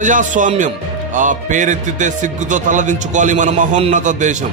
ప్రజాస్వామ్యం ఆ పేరెత్తితే సిగ్గుతో తలదించుకోవాలి మన మహోన్నత దేశం.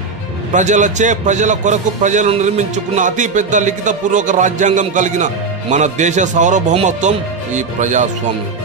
ప్రజలచే ప్రజల కొరకు ప్రజలు నిర్మించుకున్న అతి పెద్ద లిఖిత పూర్వక రాజ్యాంగం కలిగిన మన దేశ సార్వభౌమత్వం ఈ ప్రజాస్వామ్యం.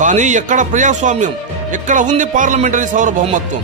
కానీ ఎక్కడ ప్రజాస్వామ్యం, ఎక్కడ ఉంది పార్లమెంటరీ సార్వభౌమత్వం?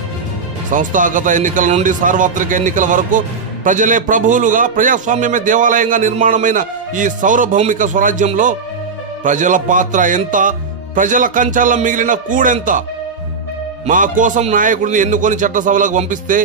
సంస్థాగత ఎన్నికల నుండి సార్వత్రిక ఎన్నికల వరకు ప్రజలే ప్రభువులుగా, ప్రజాస్వామ్యమే దేవాలయంగా నిర్మాణమైన ఈ సార్వభౌమిక స్వరాజ్యంలో ప్రజల పాత్ర ఎంత, ప్రజల కంచాల మిగిలిన కూడెంత? మా కోసం నాయకుడిని ఎన్నుకొని చట్టసభలకు పంపిస్తే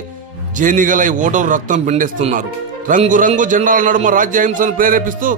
జేనిగలై ఓటరు రక్తం పిండేస్తున్నారు. రంగు జెండాల నడుమ రాజ్యహింసను ప్రేరేపిస్తూ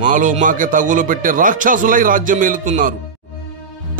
మాలో మాకే తగులు పెట్టే రాక్షసులై రాజ్యం ఏలుతున్నారు.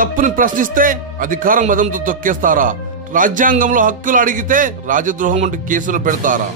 తప్పుని ప్రశ్నిస్తే అధికారం మదంతో తొక్కేస్తారా? రాజ్యాంగంలో హక్కులు అడిగితే రాజద్రోహం వంటి కేసులు పెడతారా?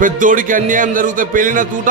పెద్దోడికి అన్యాయం జరిగితే పేలిన తూట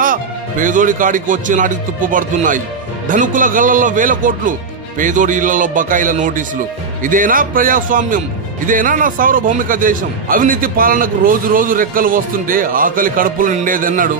పేదోడి కాడికి వచ్చే నాటికి తుప్పుపడుతున్నాయి. ధనుకుల గళ్లలో వేల కోట్లు, పేదోడి ఇళ్లలో బకాయిల నోటీసులు. ఇదేనా ప్రజాస్వామ్యం? ఇదేనా నా సార్వభౌమిక దేశం? అవినీతి పాలనకు రోజు రోజు రెక్కలు వస్తుంటే ఆకలి కడుపులు నిండేదన్నాడు.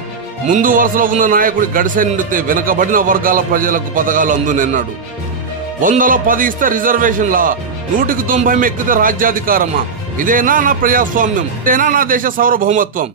ముందు వరుసలో ఉన్న నాయకుడి గడిసె నిండితే వెనకబడిన వర్గాల ప్రజలకు పథకాలు అందునన్నాడు. 100లో 10 ఇస్తే రిజర్వేషన్లా, 100కి 90 ఎక్కితే రాజ్యాధికారమా? ఇదేనా నా ప్రజాస్వామ్యం? ఇదేనా నా దేశ సార్వభౌమత్వం?